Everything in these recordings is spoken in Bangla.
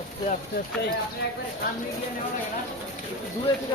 আস্তে আস্তে আস্তে সামনে গিয়ে নেওয়া লাগে না, দূরে থেকে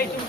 এই তুমি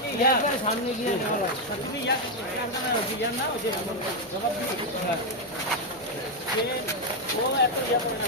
সামনে গিয়ে নেওয়া লাগে। তুমি ইয়া না ওই যে জবাব দিই যে ও এত ইয়া করে না।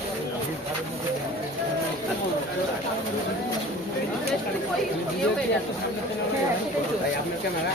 আপনার ক্যামেরা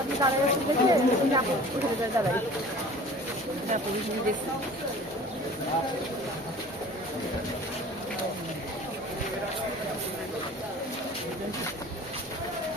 আপনি দাঁড়াই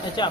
আচ্ছা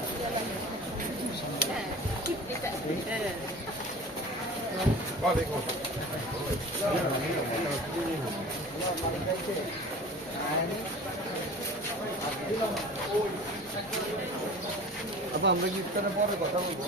আমরা কি ইফতারের পরে কথা বলবো?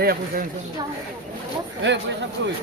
এই আপু এই পয়সা কই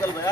चल भाई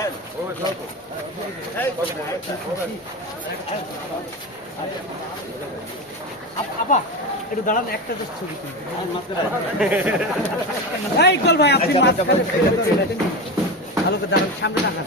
আপা একটু দাঁড়ান, একটা জাস্ট ছবি তুলি। এই ইকবাল ভাই আপনি মাঝখানে ভালো করে দাঁড়ান, সামনে রাখান।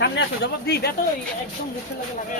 সামনে আসো, জবাব দিই তো একদম মুখে লাগে লাগে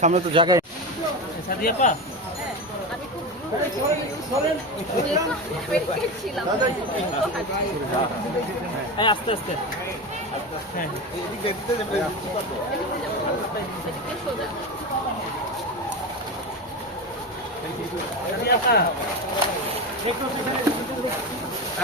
সামনে তো জায়গায় সাদিয়া পা আমি খুব আস্তে আস্তে হ্যাঁ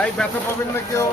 এই ব্যথা পাবেন না কেউ?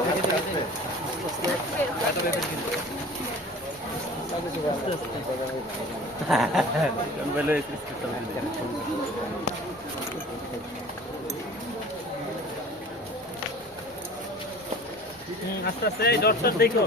আস্তে আস্তে ডক্টর দেখো।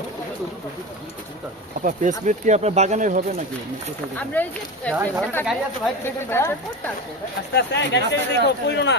আপনার পেসমেট কি আপনার বাগানের হবে নাকি? আমরা এই যে গাড়ি আছে ভাই, আস্তে আস্তে গাড়ি দেখো, কইরো না।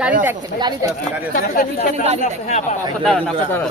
গাড়ি দেখেন, গাড়ি দেখেন, চারটা নিচে গাড়ি দেখেন। হ্যাঁ আপা দাঁড়ান, আপা দাঁড়ান,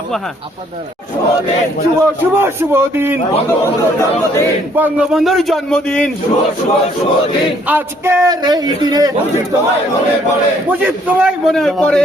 আপা হ্যাঁ শুভ শুভ শুভ দিন, বঙ্গবন্ধুর জন্মদিন। আজকের এই দিনে মুজিব তোমায় মনে পড়ে,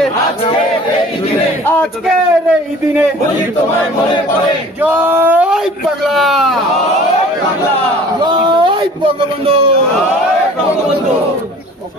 আজকের এই দিনে জয় বাংলা, জয় বঙ্গবন্ধু।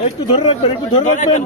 একটু ধরে রাখবেন, একটু ধরে রাখবেন।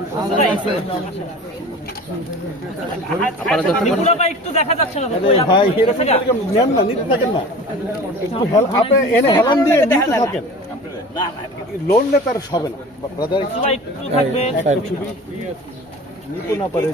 একটু দেখা যাচ্ছে না ভাই এরকম নেন না, নিতে থাকেন না, একটু আপনি এনে হেলান দিয়ে নিতে থাকেন। লোন লে তার হবে না ব্রাদার, একটু থাকবে। নিপুণ পারে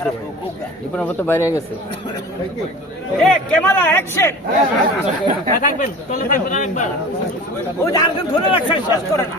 তো বাইরে গেছে। ক্যামেরা অ্যাকশন থাকবেন, তলে থাকবেন আরেকবার। ওই যে আরেকজন ধরে রাখছেন, শেষ করে না।